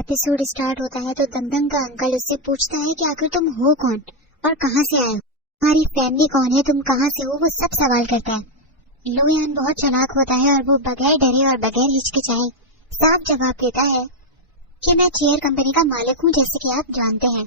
Episode start होता है तो दंदन का अंकल उससे पूछता है कि आखिर तुम हो कौन और कहाँ से आए हो, तुम्हारी फैमिली कौन है, तुम कहाँ से हो, वो सब सवाल करता है। लुयान बहुत चालाक होता है और वो बगैर डरे और बगैर हिचकिचाए साफ जवाब देता है कि मैं चेयर कंपनी का मालिक हूँ, जैसे कि आप जानते हैं,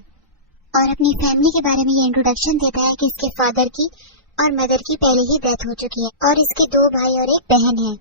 और अपनी फैमिली के बारे में ये इंट्रोडक्शन देता है कि इसके फादर की और मदर की पहले ही डेथ हो चुकी है और इसके 2 भाई और 1 बहन है।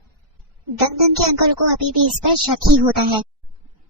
दंदन के अंकल को अभी भी इस पर शक ही होता है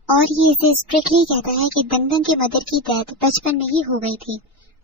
और ये इसे स्ट्रिक्टली कहता है कि दंदन की मदर की डेथ बचपन में ही हो गई थी।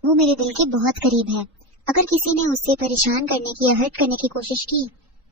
वो मेरे दिल के बहुत करीब है। अगर किसी ने उससे परेशान करने की या हर्ट करने की कोशिश की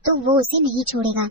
तो वो उसे नहीं छोड़ेगा।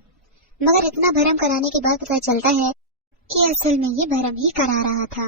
मगर इतना भरम कराने के बाद पता चलता है कि असल में ये भरम ही करा रहा था।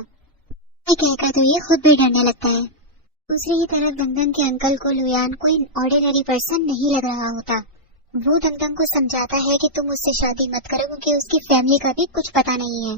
ये कहकर तो ये खुद भी डरने लगता है। दूसरी ही तरफ दंदन के अंकल को लुयान कोई ऑर्डिनरी पर्सन नहीं लग रहा होता। वो दंदन को समझाता है कि तुम उससे शादी मत करो क्योंकि उसकी फैमिली का भी कुछ पता नहीं है।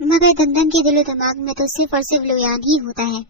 मगर दंदन के दिलो दिमाग में तो सिर्फ और सिर्फ लुयान ही होता है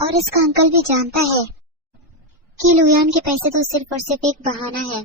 और इसका अंकल भी जानता है कि लुयान के पैसे तो सिर्फ और सिर्फ एक बहाना है।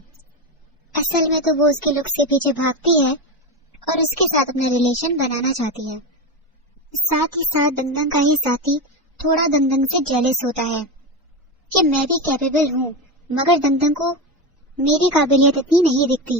असल में तो वो उसके लुक्स के पीछे भागती है और उसके साथ अपना रिलेशन बनाना चाहती है। साथ ही साथ दंदन का ही साथी थोड़ा दंदन से जेलस होता है कि मैं भी कैपेबल हूँ, मगर दंदन को मेरी काबिलियत इतनी नहीं दिखती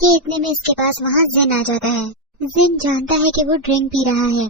कि इतने में इसके पास वहाँ जिन आ जाता है। जिन जानता है कि वो ड्रिंक पी रहा है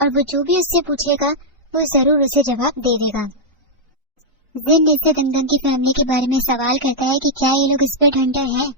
और वो जो भी उससे पूछेगा वो जरूर उसे जवाब दे देगा। जिन इससे दंदन की फैमिली के बारे में सवाल करता है कि क्या ये लोग स्पिट हंटर हैं।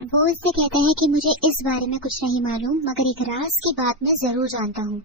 वो उससे कहता है कि मुझे इस बारे में कुछ नहीं मालूम, मगर एक राज की बात मैं जरूर जानता हूँ।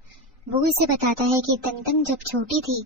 वो उसे बताता है कि दंदन जब छोटी थी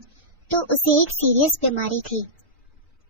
तो उसे एक सीरियस बीमारी थी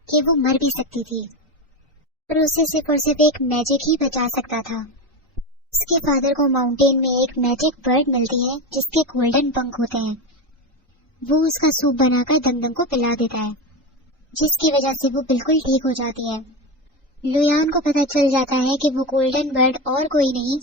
कि वो मर भी सकती थी पर उसे सिर्फ और सिर्फ एक मैजिक ही बचा सकता था। उसके फादर को माउंटेन में एक मैजिक बर्ड मिलती है जिसके गोल्डन पंख होते हैं। वो उसका सूप बनाकर दंदन को पिला देता है जिसकी वजह से वो बिल्कुल ठीक हो जाती है। लुयान को पता चल जाता है कि वो गोल्डन बर्ड और कोई नहीं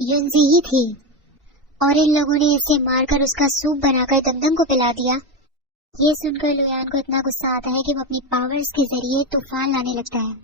युनजी ही थी और इन लोगों ने इसे मारकर उसका सूप बनाकर दंदन को पिला दिया। ये सुनकर लुयान को इतना गुस्सा आता है कि वो अपनी पावर्स के जरिए तूफान लाने लगता है।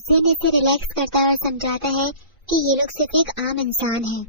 जिन इसे रिलैक्स करता है और समझाता है कि ये लोग सिर्फ एक आम इंसान हैं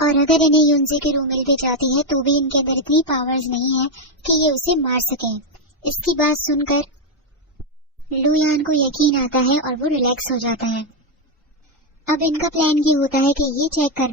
और अगर इन्हें युनजी की रूह मिल भी जाती है तो भी इनके अंदर इतनी पावर्स नहीं है कि ये उसे मार सकें। इसकी बात सुनकर लुयान को यकीन आता है और वो रिलैक्स हो जाता है। अब इनका प्लान ये होता है कि ये चेक कर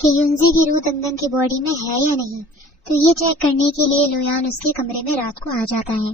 कि युनजी की रूह दंदन की बॉडी में है या नहीं। तो ये चेक करने के लिए लुयान उसके कमरे में रात को आ जाता है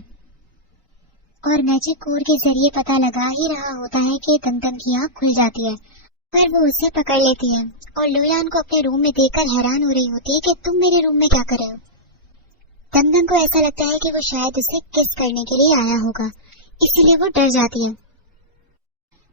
और मैजिक कोड के जरिए पता लगा ही रहा होता है कि दंदन की आँख खुल जाती है, पर वो उसे पकड़ लेती है और लुयान को अपने रूम में देखकर हैरान हो रही होती है कि तुम मेरे रूम में क्या कर रहे हो। दंदन को ऐसा लगता है कि वो शायद उसे किस करने के लिए आया होगा, इसीलिए वो डर जाती है।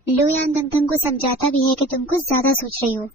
लुयान दंदन को समझाता भी है कि तुम कुछ ज्यादा सोच रही हो,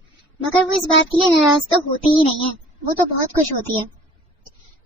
मगर वो इस बात के लिए नाराज तो होती ही नहीं है। वो तो बहुत खुश होती है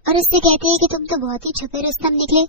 और उससे कहती है कि तुम तो बहुत ही छुपे रुस्तम निकले।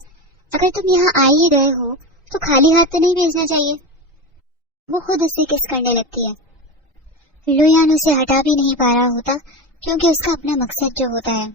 अगर तुम यहाँ आ ही गए हो तो खाली हाथ तो नहीं भेजना चाहिए। वो खुद उसे किस करने लगती है। लुयान उसे हटा भी नहीं पा रहा होता क्योंकि उसका अपना मकसद जो होता है,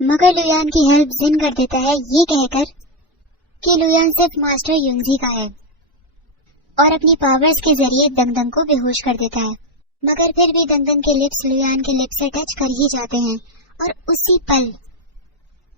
मगर लुयान की हेल्प जिन कर देता है ये कहकर कि लुयान सिर्फ मास्टर युनजी का है और अपनी पावर्स के जरिए दंदन को बेहोश कर देता है। मगर फिर भी दंदन के लिप्स लुयान के लिप्स से टच कर ही जाते हैं और उसी पल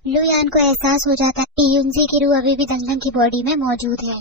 लुयान को एहसास हो जाता है कि युनजी की रूह अभी भी दंदन की बॉडी में मौजूद है।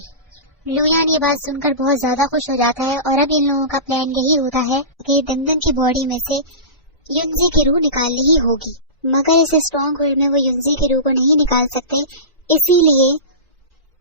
लुयान ये बात सुनकर बहुत ज्यादा खुश हो जाता है और अब इन लोगों का प्लान यही होता है कि दंदन की बॉडी में से युनजी की रूह निकालनी ही होगी, मगर इस स्ट्रॉन्ग होल्ड में वो युनजी की रूह को नहीं निकाल सकते। इसीलिए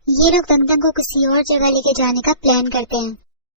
ये लोग दंदन को किसी और जगह लेके जाने का प्लान करते हैं।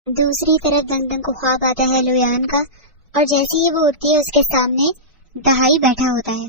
दूसरी तरफ दंदन को ख्वाब आता है लुयान का और जैसे ही वो उठती है उसके सामने दहाई बैठा होता है।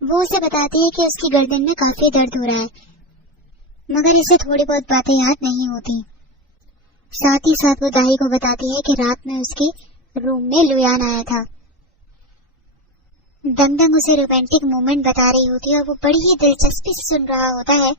वो उसे बताती है कि उसकी गर्दन में काफी दर्द हो रहा है, मगर इसे थोड़ी बहुत बातें याद नहीं होती। साथ ही साथ वो दाई को बताती है कि रात में उसके रूम में लुयान आया था। दंदन उसे रोमांटिक मोमेंट बता रही होती है और वो बड़ी ही दिलचस्पी से सुन रहा होता है,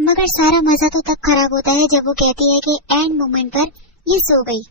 मगर सारा मजा तो तब खराब होता है जब वो कहती है कि एंड मोमेंट पर ये सो गई।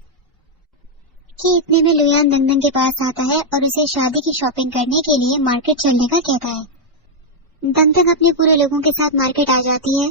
कि इतने में लुयान दंदन के पास आता है और उसे शादी की शॉपिंग करने के लिए मार्केट चलने का कहता है। दंदन अपने पूरे लोगों के साथ मार्केट आ जाती है।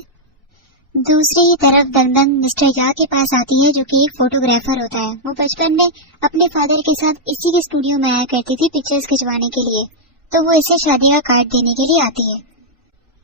दूसरी ही तरफ दंदन मिस्टर या के पास आती है, जो कि एक फोटोग्राफर होता है। वो बचपन में अपने फादर के साथ इसी के स्टूडियो में आया करती थी पिक्चर्स खिंचवाने के लिए, तो वो इसे शादी का कार्ड देने के लिए आती है।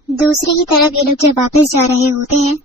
दूसरी ही तरफ ये लोग जब वापस जा रहे होते हैं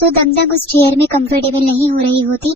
तो दंदन उस चेयर में कंफर्टेबल नहीं हो रही होती,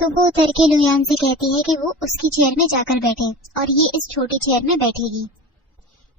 तो वो उतर के लुयान से कहती है कि वो उसकी चेयर में जाकर बैठे और ये इस छोटी चेयर में बैठेगी।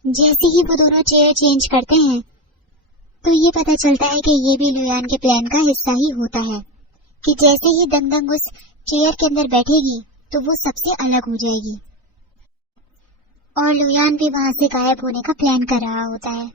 जैसे ही वो दोनों चेयर चेंज करते हैं तो ये पता चलता है कि ये भी लुयान के प्लान का हिस्सा ही होता है कि जैसे ही दंदन उस चेयर के अंदर बैठेगी तो वो सबसे अलग हो जाएगी और लुयान भी वहां से गायब होने का प्लान कर रहा होता है।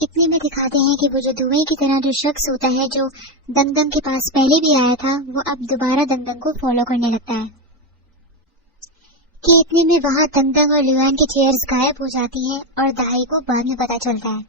इतने में दिखाते हैं कि वो जो धुएं की तरह जो शख्स होता है जो दंदन के पास पहले भी आया था, वो अब दोबारा दंदन को फॉलो करने लगता है। कि इतने में वहां दंदन और लुयान की चेयर्स गायब हो जाती हैं और दाई को बाद में पता चलता है।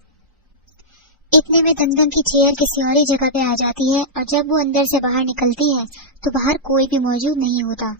इतने में दंदन की चेयर किसी और ही जगह पे आ जाती है और जब वो अंदर से बाहर निकलती है तो बाहर कोई भी मौजूद नहीं होता।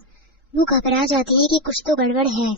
वो घबरा जाती है कि कुछ तो गड़बड़ है।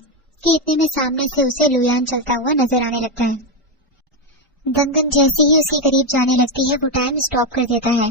कि इतने में सामने से उसे लुयान चलता हुआ नजर आने लगता है। दंदन जैसे ही उसके करीब जाने लगती है वो टाइम स्टॉप कर देता है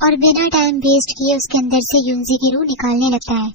और बिना टाइम वेस्ट किए उसके अंदर से युनजी की रूह निकालने लगता है।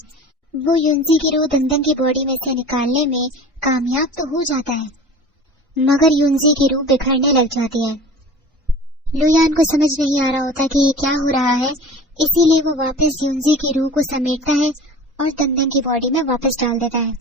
वो युनजी की रूह दंदन की बॉडी में से निकालने में कामयाब तो हो जाता है, मगर युनजी की रूह बिखरने लग जाती है। लुयान को समझ नहीं आ रहा होता कि ये क्या हो रहा है, इसीलिए वो वापस युनजी की रूह को समेटता है और दंदन की बॉडी में वापस डाल देता है।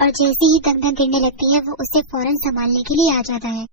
और जैसे ही दंदन गिरने लगती है वो उसे फौरन संभालने के लिए आ जाता है।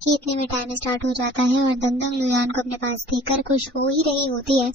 कि इतने में टाइम स्टार्ट हो जाता है और दंदन लुयान को अपने पास देखकर खुश हो ही रही होती है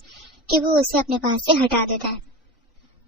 कि वो उसे अपने पास से हटा देता है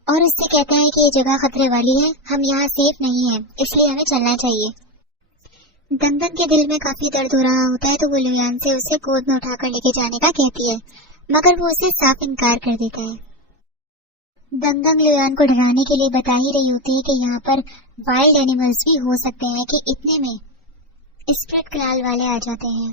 और उससे कहता है कि ये जगह खतरे वाली है, हम यहाँ सेफ नहीं है, इसलिए हमें चलना चाहिए। दंदन के दिल में काफी दर्द हो रहा होता है तो वो लुयान से उसे गोद में उठाकर लेके जाने का कहती है, मगर वो उसे साफ इनकार कर देता है। दंदन लुयान को डराने के लिए बता ही रही होती है कि यहाँ पर वाइल्ड एनिमल्स भी हो सकते हैं कि इतने में स्प्रेड कनाल वाले आ जाते हैं।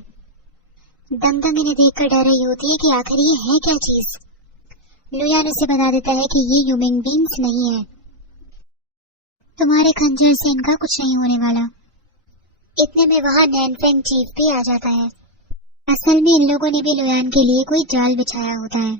दंदन इन्हें देखकर डर रही होती है कि आखिर ये है क्या चीज। लुयान उसे बता देता है कि ये ह्यूमन बींग्स नहीं है, तुम्हारे खंजर से इनका कुछ नहीं होने वाला। इतने में वहाँ नैनफेंग चीफ भी आ जाता है। असल में इन लोगों ने भी लुयान के लिए कोई जाल बिछाया होता है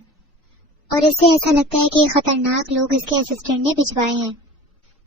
और इससे ऐसा लगता है कि ये खतरनाक लोग इसके असिस्टेंट ने भिजवाए हैं।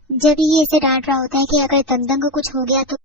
जब ये इसे डांट रहा होता है कि अगर दंदन को कुछ हो गया तो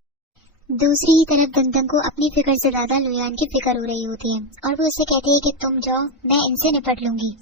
दूसरी ही तरफ दंदन को अपनी फिक्र से ज्यादा लुयान की फिक्र हो रही होती है और वो उससे कहती है कि तुम जाओ, मैं इनसे निपट लूंगी।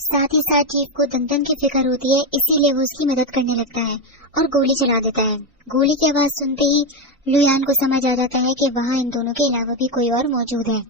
साथ ही साथ चीफ को दंदन की फिक्र होती है, इसीलिए वो उसकी मदद करने लगता है और गोली चला देता है। गोली की आवाज सुनते ही लुयान को समझ आ जाता है कि वहाँ इन दोनों के अलावा भी कोई और मौजूद है।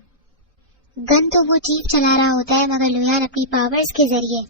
गन तो वो चीफ चला रहा होता है, मगर लुयान अपनी पावर्स के जरिए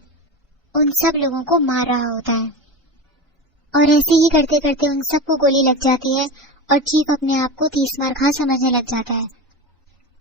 उन सब लोगों को मार रहा होता है और ऐसे ही करते करते उन सबको गोली लग जाती है और चीफ अपने आप को 30 मार खा समझने लग जाता है।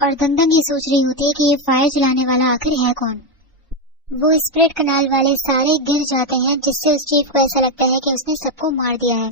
और दंदन ये सोच रही होती है कि ये फायर चलाने वाला आखिर है कौन। वो स्प्रेड कनाल वाले सारे गिर जाते हैं, जिससे उस चीफ को ऐसा लगता है कि उसने सबको मार दिया है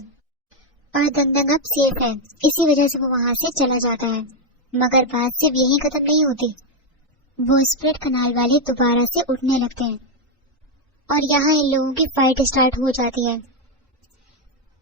और दंदन अब सेफ है। इसी वजह से वो वहां से चला जाता है, मगर बात सिर्फ यही खत्म नहीं होती। वो स्प्रेड कनाल वाले दोबारा से उठने लगते हैं और यहाँ इन लोगों की फाइट स्टार्ट हो जाती है।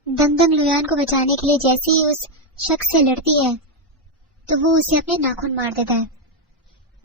दंदन लुयान को बचाने के लिए जैसे ही उस शख्स से लड़ती है तो वो उसे अपने नाखून मार देता है,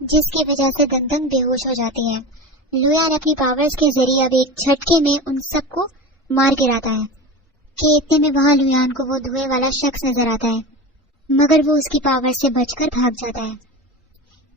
जिसकी वजह से दंदन बेहोश हो जाती है। लुयान अपनी पावर्स के जरिए अब एक झटके में उन सबको मार गिराता है। कि इतने में वहाँ लुयान को वो धुएं वाला शख्स नजर आता है, मगर वो उसकी पावर से बचकर भाग जाता है।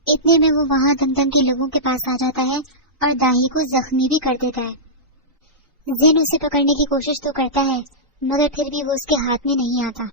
इतने में वो वहाँ दंदन के लोगों के पास आ जाता है और दाही को जख्मी भी कर देता है। जिन उसे पकड़ने की कोशिश तो करता है, मगर फिर भी वो उसके हाथ में नहीं आता।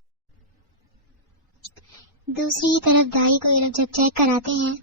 दूसरी तरफ दाई को ये लोग जब चेक कराते हैं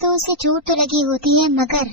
तो उसे चोट तो लगी होती है, मगर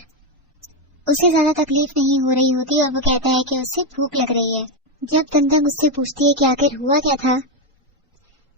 उसे ज्यादा तकलीफ नहीं हो रही होती और वो कहता है कि उसे भूख लग रही है। जब दंदन उससे पूछती है कि आखिर हुआ क्या था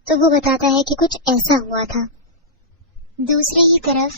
तो वो बताता है कि कुछ ऐसा हुआ था। दूसरी ही तरफ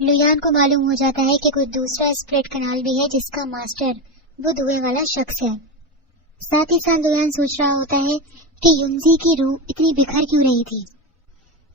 लुयान को मालूम हो जाता है कि कोई दूसरा स्प्रेड कनाल भी है जिसका मास्टर वो धुएं वाला शख्स है। साथ ही साथ लुयान सोच रहा होता है कि युनजी की रूह इतनी बिखर क्यों रही थी।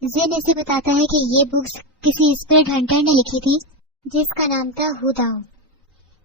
जिन इसे बताता है कि ये बुक्स किसी स्प्रेड हंटर ने लिखी थी जिसका नाम था हुदाओ।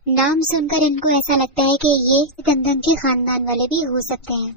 नाम सुनकर इनको ऐसा लगता है कि ये दंदन के खानदान वाले भी हो सकते हैं।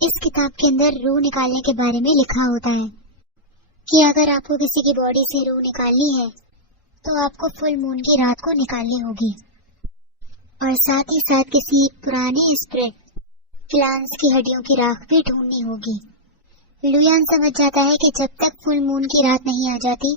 इस किताब के अंदर रूह निकालने के बारे में लिखा होता है कि अगर आपको किसी की बॉडी से रूह निकालनी है तो आपको फुल मून की रात को निकालनी होगी, और साथ ही साथ किसी पुराने स्पिरिट क्लांस की हड्डियों की राख भी ढूंढनी होगी। लुयान समझ जाता है कि जब तक फुल मून की रात नहीं आ जाती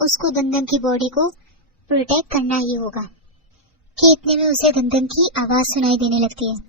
उसको दंदन की बॉडी को प्रोटेक्ट करना ही होगा। कि इतने में उसे दंदन की आवाज सुनाई देने लगती है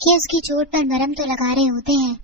कि उसकी चोट पर मरहम तो लगा रहे होते हैं,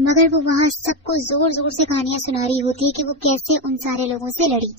मगर वो वहाँ सबको जोर जोर से कहानियां सुना रही होती है कि वो कैसे उन सारे लोगों से लड़ी।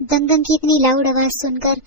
दंदन की इतनी लाउड आवाज सुनकर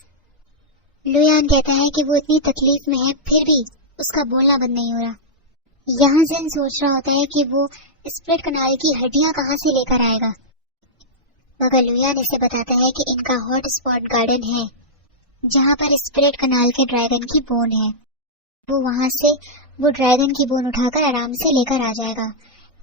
लुयान कहता है कि वो इतनी तकलीफ में है फिर भी उसका बोलना बंद नहीं हो रहा। यहाँ जिन सोच रहा होता है कि वो स्प्लिट कनाल की हड्डियां कहाँ से लेकर आएगा, मगर लुयान इसे बताता है कि इनका हॉट स्पॉट गार्डन है जहाँ पर स्प्लिट कनाल के ड्रैगन की बोन है। वो वहाँ से वो ड्रैगन की बोन उठाकर आराम से लेकर आ जाएगा।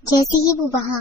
जैसे ही वो वहाँ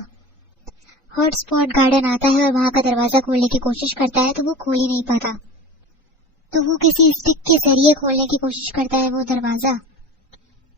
हॉट स्पॉट गार्डन आता है और वहाँ का दरवाजा खोलने की कोशिश करता है तो वो खोल ही नहीं पाता, तो वो किसी स्टिक के जरिए खोलने की कोशिश करता है वो दरवाजा।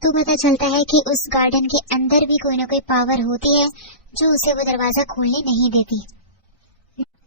तो पता चलता है कि उस गार्डन के अंदर भी कोई ना कोई पावर होती है जो उसे वो दरवाजा खोलने नहीं देती।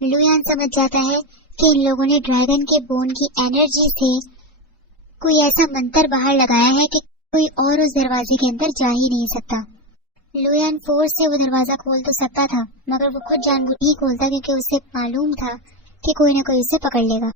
लुयान समझ जाता है कि इन लोगों ने ड्रैगन के बोन की एनर्जी से कोई ऐसा मंत्र बाहर लगाया है कि कोई और उस दरवाजे के अंदर जा ही नहीं सकता। लुयान फोर्स से वो दरवाजा खोल तो सकता था, मगर वो खुद जानबूझ ही खोलता क्योंकि उसे मालूम था कि कोई ना कोई उसे पकड़ लेगा।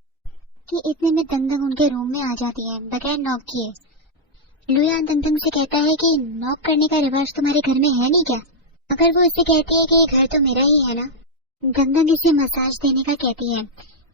कि इतने में दंदन उनके रूम में आ जाती है बगैर नॉक किए। लुयान दंदन से कहता है कि नॉक करने का रिवाज तुम्हारे घर में है नहीं क्या? अगर वो इसे कहती है कि घर तो मेरा ही है ना। दंदन इसे मसाज देने का कहती है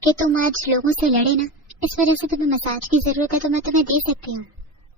कि तुम आज लोगों से लड़े ना, इस वजह से तुम्हें मसाज की जरूरत है तो मैं तुम्हें दे सकती हूँ,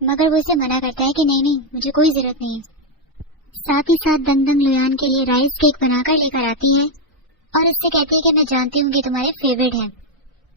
मगर वो इसे मना करता है कि नहीं नहीं मुझे कोई जरूरत नहीं है। साथ ही साथ दंदन लुयान के लिए राइस केक बनाकर लेकर आती है और इससे कहती है कि मैं जानती हूँ कि तुम्हारे फेवरेट हैं,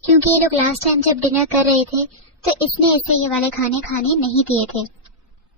क्योंकि ये लोग लास्ट टाइम जब डिनर कर रहे थे तो इसलिए इसे ये वाले खाने खाने नहीं दिए थे,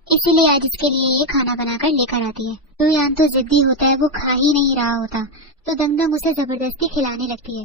इसीलिए आज इसके लिए ये खाना बनाकर लेकर आती है। लुयान तो जिद्दी होता है, वो खा ही नहीं रहा होता, तो दंदन उसे जबरदस्ती खिलाने लगती है,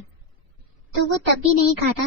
तो वो तब भी नहीं खाता।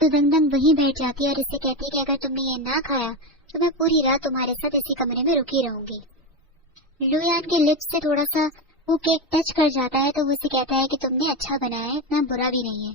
तो दंदन वहीं बैठ जाती है और इससे कहती है कि अगर तुमने ये ना खाया तो मैं पूरी रात तुम्हारे साथ इसी कमरे में रुकी रहूंगी। लुयान के लिप्स से थोड़ा सा वो केक टच कर जाता है तो वो उसे कहता है कि तुमने अच्छा बनाया है, इतना बुरा भी नहीं है।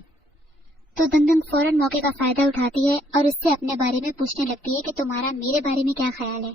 तो दंदन फौरन मौके का फायदा उठाती है और उससे अपने बारे में पूछने लगती है कि तुम्हारा मेरे बारे में क्या ख्याल है,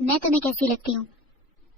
मैं तुम्हें कैसी लगती हूँ।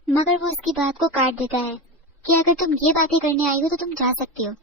मगर वो उसकी बात को काट देता है कि अगर तुम ये बातें करने आई हो तो तुम जा सकती हो।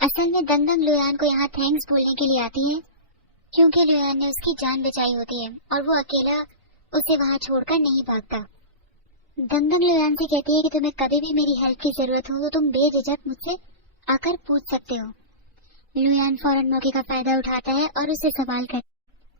असल में दंदन लुयान को यहाँ थैंक्स बोलने के लिए आती है क्योंकि लुयान ने उसकी जान बचाई होती है और वो अकेला उसे वहाँ छोड़कर नहीं भागता। दंदन लुयान से कहती है कि तुम्हें कभी भी मेरी हेल्प की जरूरत हो तो तुम बेझिझक मुझसे आकर पूछ सकते हो। लुयान फौरन मौके का फायदा उठाता है और उससे सवाल करता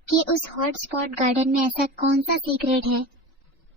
कि उस हॉट स्पॉट गार्डन में ऐसा कौन सा सीक्रेट है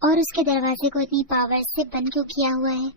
और उसके दरवाजे को इतनी पावर से बंद क्यों किया हुआ है।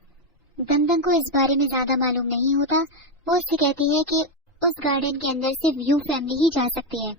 दंदन को इस बारे में ज्यादा मालूम नहीं होता। वो उससे कहती है कि उस गार्डन के अंदर सिर्फ यू फैमिली ही जा सकती है,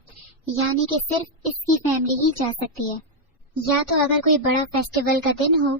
यानी कि सिर्फ इसकी फैमिली ही जा सकती है, या तो अगर कोई बड़ा फेस्टिवल का दिन हो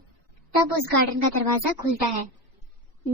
तब उस गार्डन का दरवाजा खुलता है।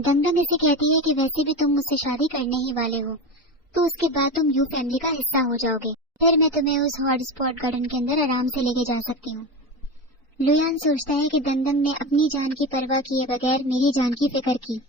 दंदन इसे कहती है कि वैसे भी तुम मुझसे शादी करने ही वाले हो तो उसके बाद तुम यू फैमिली का हिस्सा हो जाओगे, फिर मैं तुम्हें उस हॉट स्पॉट गार्डन के अंदर आराम से लेके जा सकती हूँ। लुयान सोचता है कि दंदन ने अपनी जान की परवाह किए बगैर मेरी जान की फिक्र की,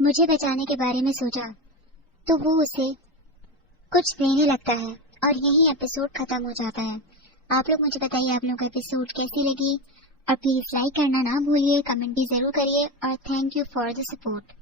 मुझे बचाने के बारे में सोचा, तो वो उसे कुछ देने लगता है और यही एपिसोड खत्म हो जाता है। आप लोग मुझे बताइए आप लोगों को एपिसोड कैसी लगी और प्लीज लाइक करना ना भूलिए, कमेंट भी जरूर करिए और thank you for the support.